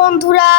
বন্ধুরা,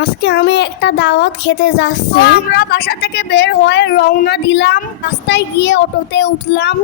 আজকে আমি একটা দাওয়াত খেতে যাচ্ছি। আমরা বাসা থেকে বের হয়ে রওনা দিলাম। রাস্তায় গিয়ে অটোতে উঠলাম।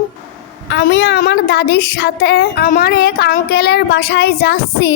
আমি আমার দাদির সাথে আমার এক আঙ্কেলের বাসায় যাচ্ছি।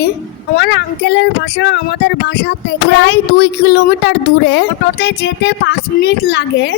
আমার আঙ্কেলের বাসা আমাদের বাসা থেকে প্রায় 2 কিলোমিটার দূরে। অটোতে যেতে 5 মিনিট লাগে।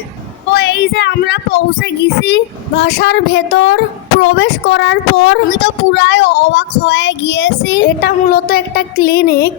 তো এই যে আমরা পৌঁছে গেছি। বাসার ভেতর প্রবেশ করার পর আমি তো পুরাই অবাক হয়ে গিয়েছি। এটা মূলত একটা ক্লিনিক।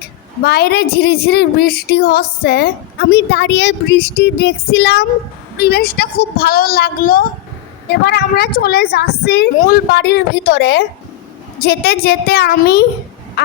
বাইরে ঝিরিঝিরি বৃষ্টি হচ্ছে। আমি দাঁড়িয়ে বৃষ্টি দেখছিলাম। পরিবেশটা খুব ভালো লাগলো। এবার আমরা চলে যাচ্ছি মূল বাড়ির ভিতরে। যেতে যেতে আমি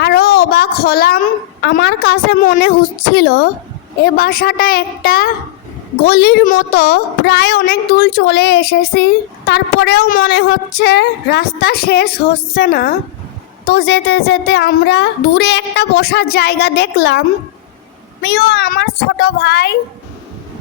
আরো অবাক হলাম। আমার কাছে মনে হচ্ছিল এ বাসাটা একটা গলির মতো। প্রায় অনেক দূর চলে এসেছি, তারপরেও মনে হচ্ছে রাস্তা শেষ হচ্ছে না। তো যেতে যেতে আমরা দূরে একটা বসার জায়গা দেখলাম। আমিও আমার ছোট ভাই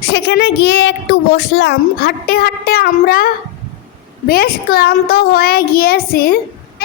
সেখানে গিয়ে একটু বসলাম। হাঁটতে হাঁটতে আমরা বেশ ক্লান্ত হয়ে গিয়েছি।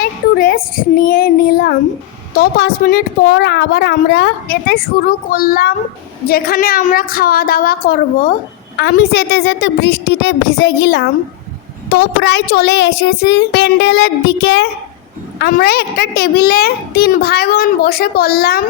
একটু রেস্ট নিয়ে নিলাম। তো 5 মিনিট পর আবার আমরা যেতে শুরু করলাম, যেখানে আমরা খাওয়া দাওয়া করব। আমি যেতে যেতে বৃষ্টিতে ভিজে গেলাম। তো প্রায় চলে এসেছি প্যান্ডেলের দিকে। আমরা একটা টেবিলে 3 ভাই বোন বসে পড়লাম।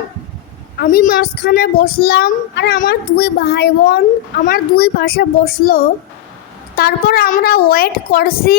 আমি মাঝখানে বসলাম আর আমার 2 ভাই বোন আমার 2 পাশে বসলো। তারপর আমরা ওয়েট করছি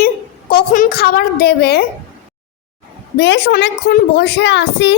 কখন খাবার দেবে। বেশ অনেকক্ষণ বসে আছি,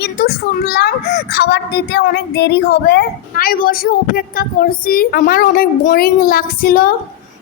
কিন্তু শুনলাম খাবার দিতে অনেক দেরি হবে। তাই বসে অপেক্ষা করছি। আমার অনেক বোরিং লাগছিল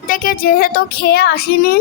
থেকে, যেহেতু খেয়ে আসিনি।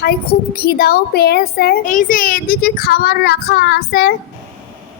তাই খুব খিদাও পেয়েছে। এই যে এদিকে খাবার রাখা আছে,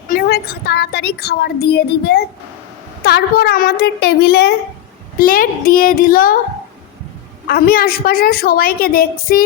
মনে হয় তাড়াতাড়ি খাবার দিয়ে দিবে। তারপর আমাদের টেবিলে প্লেট দিয়ে দিল। আমি আশপাশের সবাইকে দেখছি।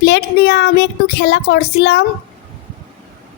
প্লেট নিয়ে আমি একটু খেলা করছিলাম।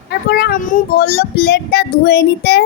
তারপরে আম্মু বলল প্লেটটা ধুয়ে নিতে।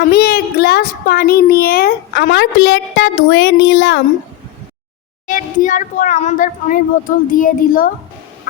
আমি এক গ্লাস পানি নিয়ে আমার প্লেটটা ধুয়ে নিলাম। প্লেট দেওয়ার পর আমাদের পানির বোতল দিয়ে দিল।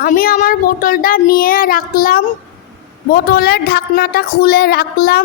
আমি আমার বোতলটা নিয়ে রাখলাম। বোতলের ঢাকনাটা খুলে রাখলাম।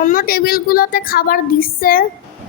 অন্য টেবিলগুলোতে খাবার দিচ্ছে।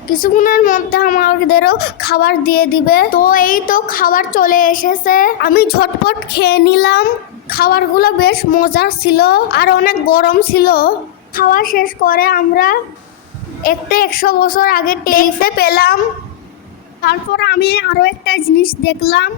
কিছুক্ষণের মধ্যে আমাদেরও খাবার দিয়ে দিবে। তো এই তো খাবার চলে এসেছে। আমি ঝটপট খেয়ে নিলাম। খাবারগুলো বেশ মজার ছিল আর অনেক গরম ছিল। খাওয়া শেষ করে আমরা একটা 100 বছর আগে দেখতে পেলাম। তারপর আমি আরও একটা জিনিস দেখলাম।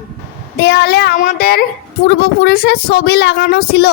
দেয়ালে আমাদের পূর্বপুরুষের ছবি লাগানো ছিল।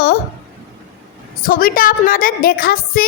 ছবিটা আপনাদের দেখাচ্ছি।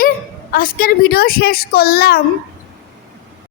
আজকের ভিডিও শেষ করলাম।